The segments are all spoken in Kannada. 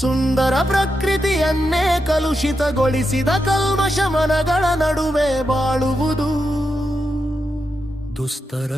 ಸುಂದರ ಪ್ರಕೃತಿಯನ್ನೇ ಕಲುಷಿತಗೊಳಿಸಿದ ಕಲ್ಮಶ ಮನಗಳ ನಡುವೆ ಬಾಳುವುದು ದುಸ್ತರ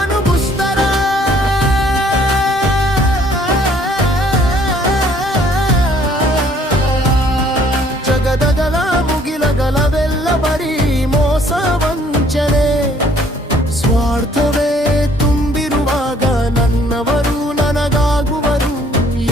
ಅನುಬುಸ್ತರ. ಜಗದಗಲ ಮುಗಿಲಗಲವೆಲ್ಲ ಬರೀ ಮೋಸ ವಂಚನೆ, ಸ್ವಾರ್ಥವೇ ತುಂಬಿರುವಾಗ ನನ್ನವರು ನನಗಾಗುವರು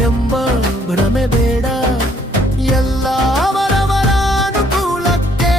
ಎಂಬ ಭ್ರಮೆ ಬೇಡ. ಎಲ್ಲ ಅವರವರ ಅನುಕೂಲಕ್ಕೆ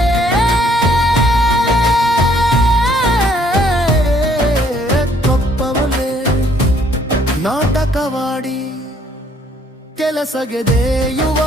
ಕೊಪ್ಪವಲೇ ನಾಟಕವಾಡಿ ಕೆಲಸಗೆದೆಯುವ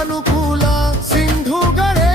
ಅನುಕೂಲ ಸಿಂಧುಗಳೇ.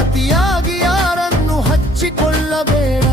ಅತಿಯಾಗಿ ಯಾರನ್ನು ಹಚ್ಚಿಕೊಳ್ಳಬೇಡ,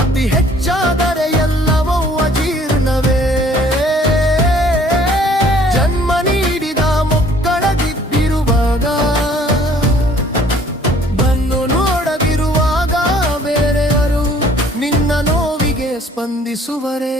ಅತಿ ಹೆಚ್ಚಾದರೆ ಎಲ್ಲವೂ ಅಜೀರ್ಣವೇ. ಜನ್ಮ ನೀಡಿದ ಮಕ್ಕಳದಿದ್ದಿರುವಾಗ, ಬನ್ನು ನೋಡದಿರುವಾಗ ಬೇರೆಯವರು ನಿನ್ನ ನೋವಿಗೆ ಸ್ಪಂದಿಸುವರೇ.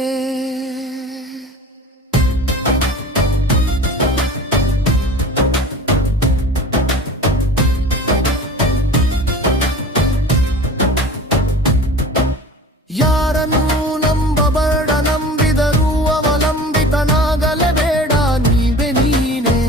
ಯಾರನ್ನು ನಂಬಬೇಡ, ನಂಬಿದರೂ ಅವಲಂಬಿತನಾಗಲೇಬೇಡ. ನೀವೇ ನೀನೇ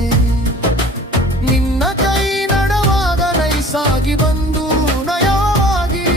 ನಿನ್ನ ಕೈ ನಡವಾಗ ನೈಸಾಗಿ ಬಂದು ನಯವಾಗಿ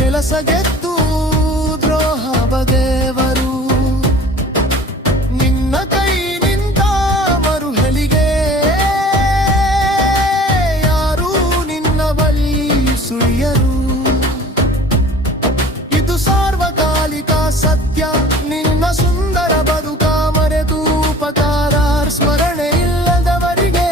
ಕೆಲಸ ಗೆದ್ದು ದ್ರೋಹ ಬಗೆವರು. ನಿನ್ನ ಕೈ ನಿಂತ ಮರುಹಲಿಗೆ ಯಾರೂ ನಿನ್ನ ಬಳಿ ಸುಳಿಯರು. ಇದು ಸಾರ್ವಕಾಲಿಕ ಸತ್ಯ, ನಿನ್ನ ಸುಂದರ ಬದುಕ ಮರೆತು ಉಪಕಾರ ಸ್ಮರಣೆ ಇಲ್ಲದವರಿಗೆ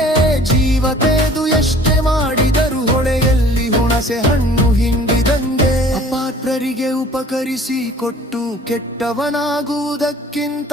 ಜೀವತೆದು ಎಷ್ಟೇ ಮಾಡಿದರು ಹೊಳೆಯಲ್ಲಿ ಹುಣಸೆ ಹಣ್ಣು ಹಿಂಡಿದಂಗೆ. ಅಪಾತ್ರರಿಗೆ ಉಪಕರಿಸಿ ಕೊಟ್ಟು ಕೆಟ್ಟವನಾಗುವುದಕ್ಕಿಂತ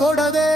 ಕೊಡದೆ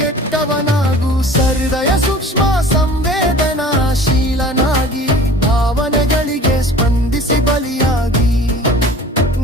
ಕೆಟ್ಟವನಾಗು. ಹೃದಯ ಸೂಕ್ಷ್ಮ ಸಂವೇದನಾಶೀಲನಾಗಿ ಭಾವನೆಗಳಿಗೆ ಸ್ಪಂದಿಸಿ ಬಲಿಯಾಗಿ.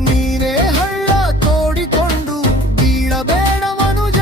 ನೀನೇ ಹಳ್ಳ ತೋಡಿಕೊಂಡು ಬೀಳಬೇಡ ಮನುಜ,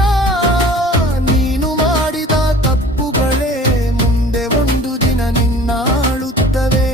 ನೀನು ಮಾಡಿದ ತಪ್ಪುಗಳೇ ಮುಂದೆ ಒಂದು ದಿನ ನಿನ್ನ ಆಳುತ್ತವೆ.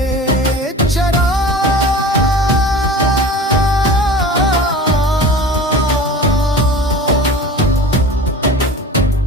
ಎಚ್ಚರ,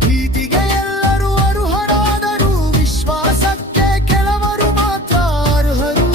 ಪ್ರೀತಿಗೆ ಎಲ್ಲರೂ ಅರ್ಹರಾದರೂ ವಿಶ್ವಾಸಕ್ಕೆ ಕೆಲವರು ಮಾತ್ರ ಅರ್ಹರು.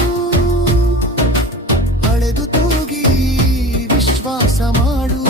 ಅಳೆದು ತೂಗಿ ವಿಶ್ವಾಸ ಮಾಡು,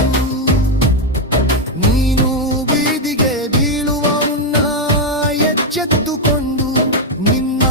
ನೀನು ಬೀದಿಗೆ ಬೀಳುವ ಮುನ್ನ ಎಚ್ಚೆತ್ತುಕೊಂಡು ನಿನ್ನ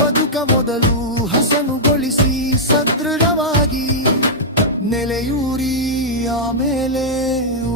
ಬದುಕ ಮೊದಲು ಹಸನುಗೊಳಿಸಿ ಸದೃಢವಾಗಿ ನೆಲೆಯೂರಿ ಆಮೇಲೆ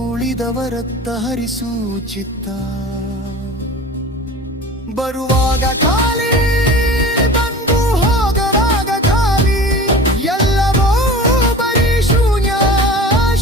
ಉಳಿದವರತ್ತ ಹರಿಸು ಚಿತ್ತ. ಬರುವಾಗ ಖಾಲಿ ಬಂದು ಹೋಗವಾಗ ಖಾಲಿ, ಎಲ್ಲವೂ ಬರೀ ಶೂನ್ಯ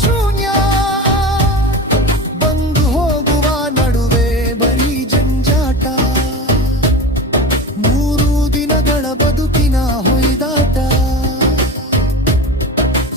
ಶೂನ್ಯ. ಬಂದು ಹೋಗುವ ನಡುವೆ ಬರೀ ಜಂಜಾಟ, 3 ದಿನಗಳ ಬದುಕಿನ ಹೊಯ್ದಾಟ.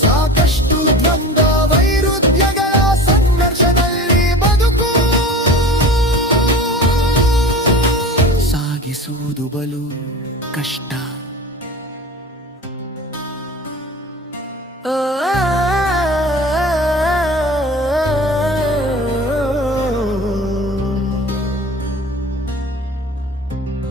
ಸಾಕಷ್ಟು ದ್ವಂದ್ವ ವೈರುಧ್ಯಗಳ ಸಂಘರ್ಷದಲ್ಲಿ ಬದುಕು ಸಾಗಿಸುವುದು ಬಲು ಕಷ್ಟ.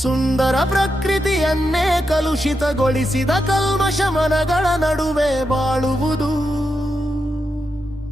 ಸುಂದರ ಪ್ರಕೃತಿಯನ್ನೇ ಕಲುಷಿತಗೊಳಿಸಿದ ಕಲ್ಮಶ ಮನಗಳ ನಡುವೆ ಬಾಳುವುದು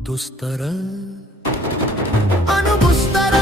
ದುಸ್ತರ ಅನುಬುಸ್ತರ.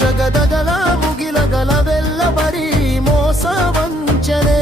ಜಗದಗಲ ಮುಗಿಲಗಲವೆಲ್ಲ ಬರೀ ಮೋಸ ವಂಚನೆ,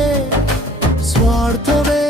ಸ್ವಾರ್ಥವೇ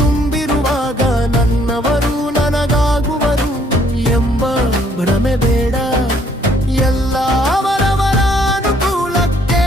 ತುಂಬಿರುವಾಗ ನನ್ನವರು ನನಗಾಗುವರು ಎಂಬ ಭ್ರಮೆ ಬೇಡ. ಎಲ್ಲ ಅವರವರ ಅನುಕೂಲಕ್ಕೆ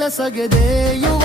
ಕೆಲಸಗೆದೆಯುವ